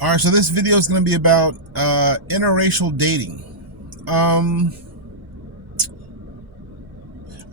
All right, so this video is going to be about interracial dating. Um,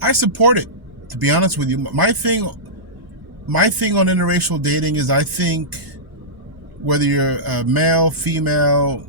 I support it, to be honest with you. My thing on interracial dating is I think whether you're male, female,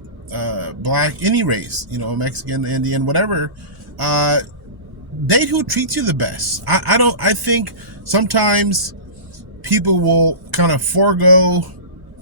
black, any race, Mexican, Indian, whatever, uh, date who treats you the best. I think sometimes people will kind of forego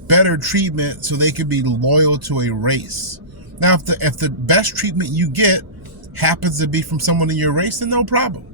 better treatment so they could be loyal to a race. Now, if the best treatment you get happens to be from someone in your race, then no problem.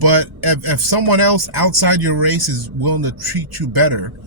But if someone else outside your race is willing to treat you better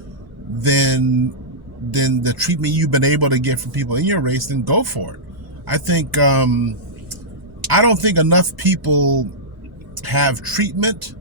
than the treatment you've been able to get from people in your race, then go for it. I think I don't think enough people have treatment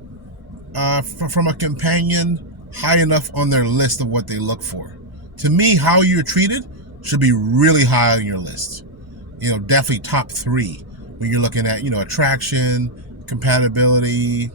from a companion high enough on their list of what they look for. To me, how you're treated should be really high on your list. Definitely top 3 when you're looking at, attraction, compatibility,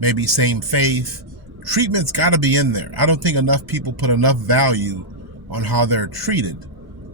maybe same faith. Treatment's got to be in there. I don't think enough people put enough value on how they're treated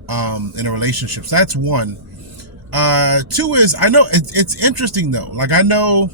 in a relationship. So that's one. 2 is, I know it's interesting though. Like, I know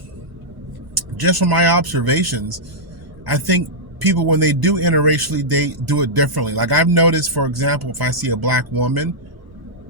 just from my observations, I think people, when they do interracially date, do it differently. Like, I've noticed, for example, if I see a black woman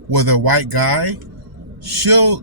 with a white guy, she'll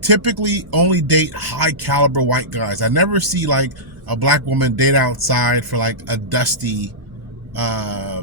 typically only date high caliber white guys. I never see like a black woman date outside for like a dusty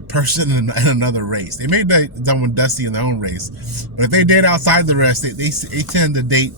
person in another race. They may date someone dusty in their own race, but if they date outside the race, they tend to date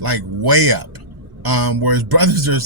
like way up. Whereas brothers are,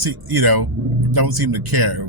don't seem to care.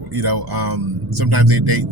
Sometimes they date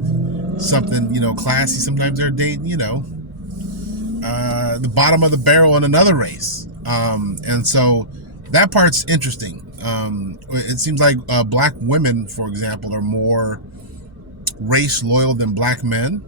something, classy. Sometimes they're dating, the bottom of the barrel in another race. And so that part's interesting. It seems like black women, for example, are more race loyal than black men.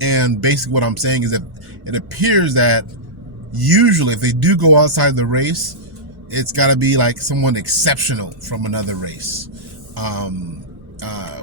And basically what I'm saying is that it appears that usually if they do go outside the race, it's got to be like someone exceptional from another race.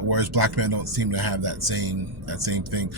Whereas black men don't seem to have that same thing.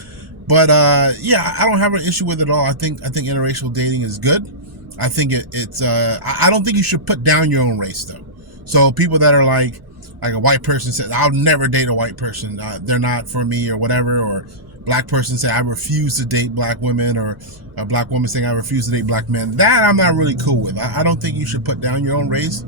But yeah, I don't have an issue with it at all. I think interracial dating is good. I think it's I don't think you should put down your own race though. So people that are like a white person says, I'll never date a white person, they're not for me or whatever, or black person say I refuse to date black women, or a black woman saying I refuse to date black men, that I'm not really cool with. I don't think you should put down your own race.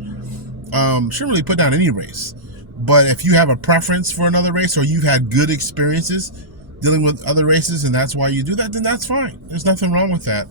Shouldn't really put down any race. But if you have a preference for another race, or you've had good experiences dealing with other races and that's why you do that, then that's fine. There's nothing wrong with that.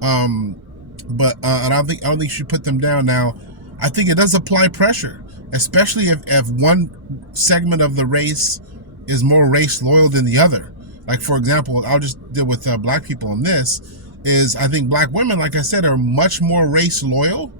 But I don't think you should put them down. Now, I think it does apply pressure, especially if one segment of the race is more race loyal than the other. Like, for example, I'll just deal with black people on this, is I think black women, like I said, are much more race loyal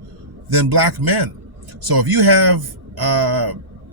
than black men. So if you have,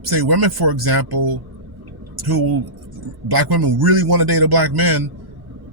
say, women, for example, black women really want to date a black man,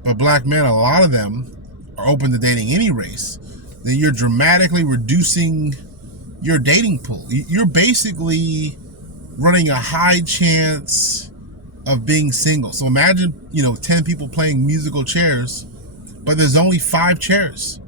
but black men, a lot of them, are open to dating any race, then you're dramatically reducing your dating pool. You're basically running a high chance of being single. So imagine, 10 people playing musical chairs, but there's only 5 chairs.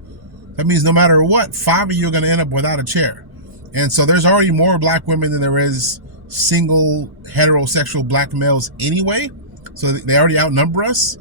That means no matter what, 5 of you are going to end up without a chair. And so there's already more black women than there is single heterosexual black males anyway. So they already outnumber us.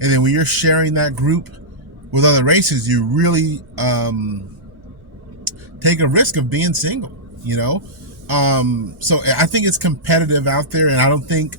And then when you're sharing that group with other races, you really take a risk of being single, So I think it's competitive out there, and I don't think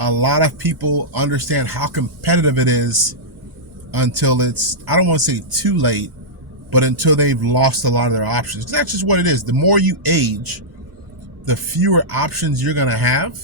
a lot of people understand how competitive it is until it's, I don't want to say too late, but until they've lost a lot of their options. That's just what it is. The more you age, the fewer options you're going to have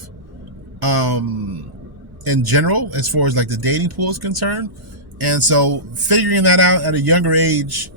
in general, as far as like the dating pool is concerned. And so figuring that out at a younger age,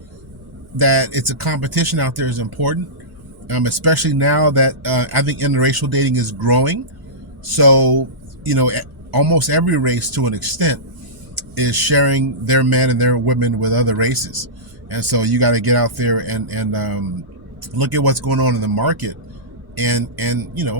that it's a competition out there, is important, especially now that I think interracial dating is growing. So, almost every race to an extent is sharing their men and their women with other races. And so you got to get out there and look at what's going on in the market and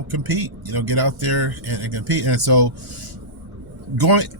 compete, get out there and compete. And so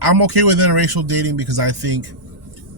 I'm okay with interracial dating because I think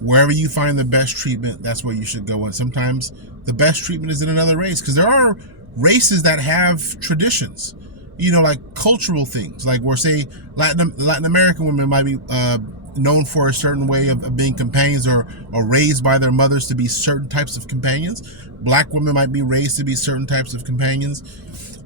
Wherever you find the best treatment, that's where you should go. And sometimes the best treatment is in another race, because there are races that have traditions, like cultural things, like where, say, Latin American women might be known for a certain way of being companions, or raised by their mothers to be certain types of companions. Black women might be raised to be certain types of companions.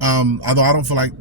Although I don't feel like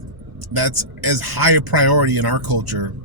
that's as high a priority in our culture,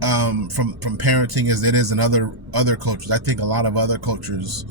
from parenting, as it is in other cultures. I think a lot of other cultures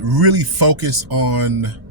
really focus on,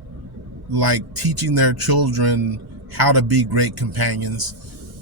like, teaching their children how to be great companions.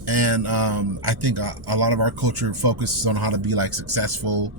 And I think a lot of our culture focuses on how to be, like, successful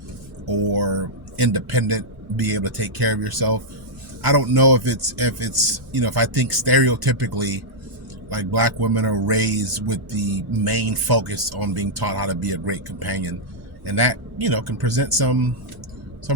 or independent, be able to take care of yourself. I don't know if if I think stereotypically, like, black women are raised with the main focus on being taught how to be a great companion, and that can present some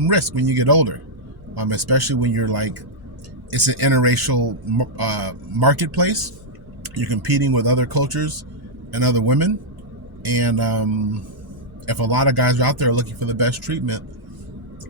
risk when you get older, especially when you're, like, it's an interracial marketplace. You're competing with other cultures and other women, and if a lot of guys are out there looking for the best treatment,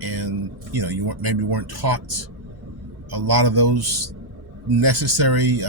and you maybe weren't taught a lot of those necessary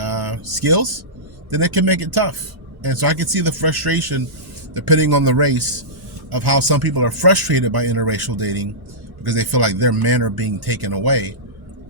skills, then it can make it tough. And so I can see the frustration, depending on the race, of how some people are frustrated by interracial dating because they feel like their men are being taken away.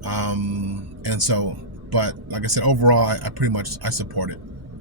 And so, but like I said, overall, I pretty much I support it.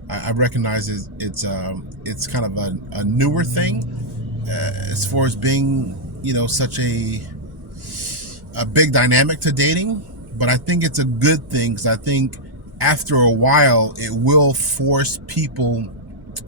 I recognize it's kind of a newer thing, as far as being such a big dynamic to dating. But I think it's a good thing, because I think after a while it will force people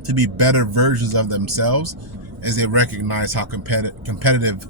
to be better versions of themselves, as they recognize how competitive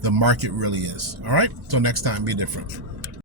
the market really is. All right, so next time, be different.